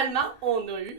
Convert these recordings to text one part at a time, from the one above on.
finalement, on a eu.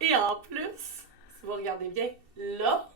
Et en plus, si vous regardez bien, là,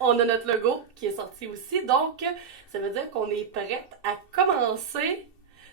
on a notre logo qui est sorti aussi. Donc, ça veut dire qu'on est prête à commencer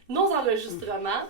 nos enregistrements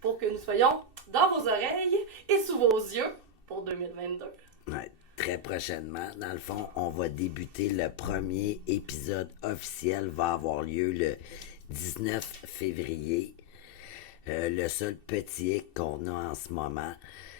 pour que nous soyons dans vos oreilles et sous vos yeux pour 2022. Ouais, très prochainement. Dans le fond, on va débuter le premier épisode officiel, va avoir lieu le 19 février. Le seul petit hic qu'on a en ce moment,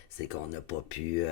c'est qu'on n'a pas pu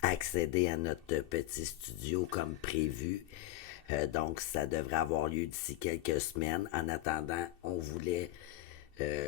accéder à notre petit studio comme prévu. Donc, ça devrait avoir lieu d'ici quelques semaines. En attendant, on voulait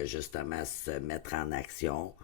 justement se mettre en action.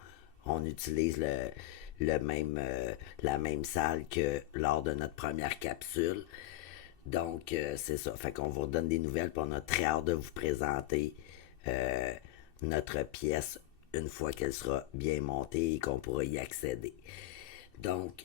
On utilise la même salle que lors de notre première capsule. Donc, c'est ça. Fait qu'on vous redonne des nouvelles, puis on a très hâte de vous présenter notre pièce une fois qu'elle sera bien montée et qu'on pourra y accéder. Donc,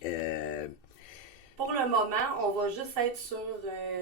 pour le moment, on va juste être sur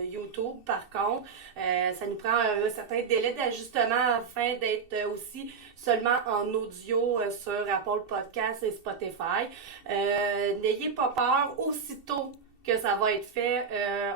YouTube. Par contre, ça nous prend un certain délai d'ajustement afin d'être aussi seulement en audio sur Apple Podcasts et Spotify. N'ayez pas peur, aussitôt que ça va être fait,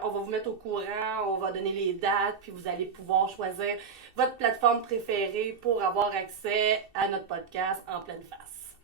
on va vous mettre au courant, on va donner les dates, puis vous allez pouvoir choisir votre plateforme préférée pour avoir accès à notre podcast en pleine face.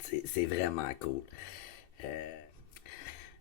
c'est vraiment cool.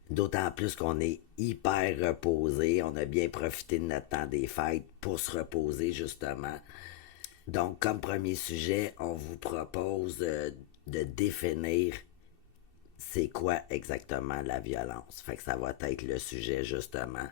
D'autant plus qu'on est hyper reposé. On a bien profité de notre temps des fêtes pour se reposer, justement. Donc, comme premier sujet, on vous propose de définir c'est quoi exactement la violence. Fait que ça va être le sujet, justement,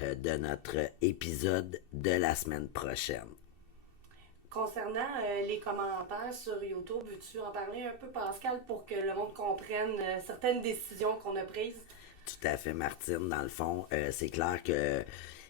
de notre épisode de la semaine prochaine. Concernant les commentaires sur YouTube, veux-tu en parler un peu, Pascal, pour que le monde comprenne certaines décisions qu'on a prises? Tout à fait, Martine. Dans le fond, c'est clair que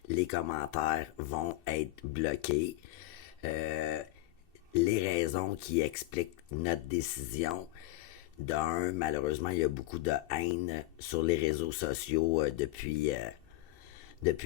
les commentaires vont être bloqués. Les raisons qui expliquent notre décision, d'un, malheureusement, il y a beaucoup de haine sur les réseaux sociaux depuis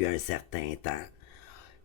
un certain temps.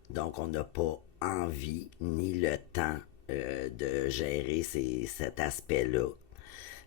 Donc, on n'a pas envie ni le temps de gérer cet aspect-là.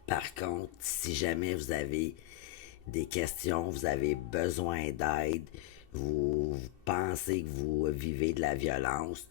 Par contre, si jamais vous avez des questions, vous avez besoin d'aide, vous pensez que vous vivez de la violence,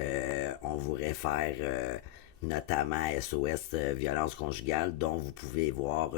on vous réfère notamment à SOS Violence Conjugale, dont vous pouvez voir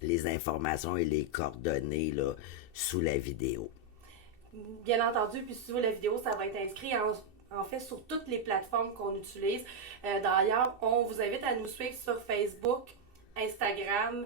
les informations et les coordonnées là, sous la vidéo. Bien entendu, puis sous la vidéo, ça va être inscrit en fait sur toutes les plateformes qu'on utilise. D'ailleurs, on vous invite à nous suivre sur Facebook, Instagram,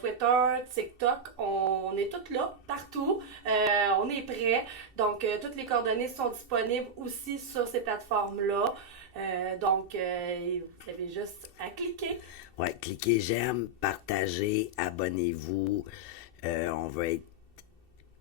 Twitter, TikTok. On est toutes là, partout. On est prêts. Donc, toutes les coordonnées sont disponibles aussi sur ces plateformes-là. Donc, vous avez juste à cliquer. Ouais, cliquez j'aime, partagez, abonnez-vous. On va être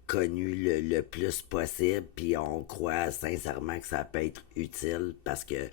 connu le plus possible, puis on croit sincèrement que ça peut être utile parce que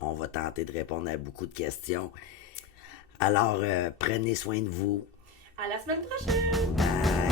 on va tenter de répondre à beaucoup de questions. Alors, prenez soin de vous. À la semaine prochaine! Bye!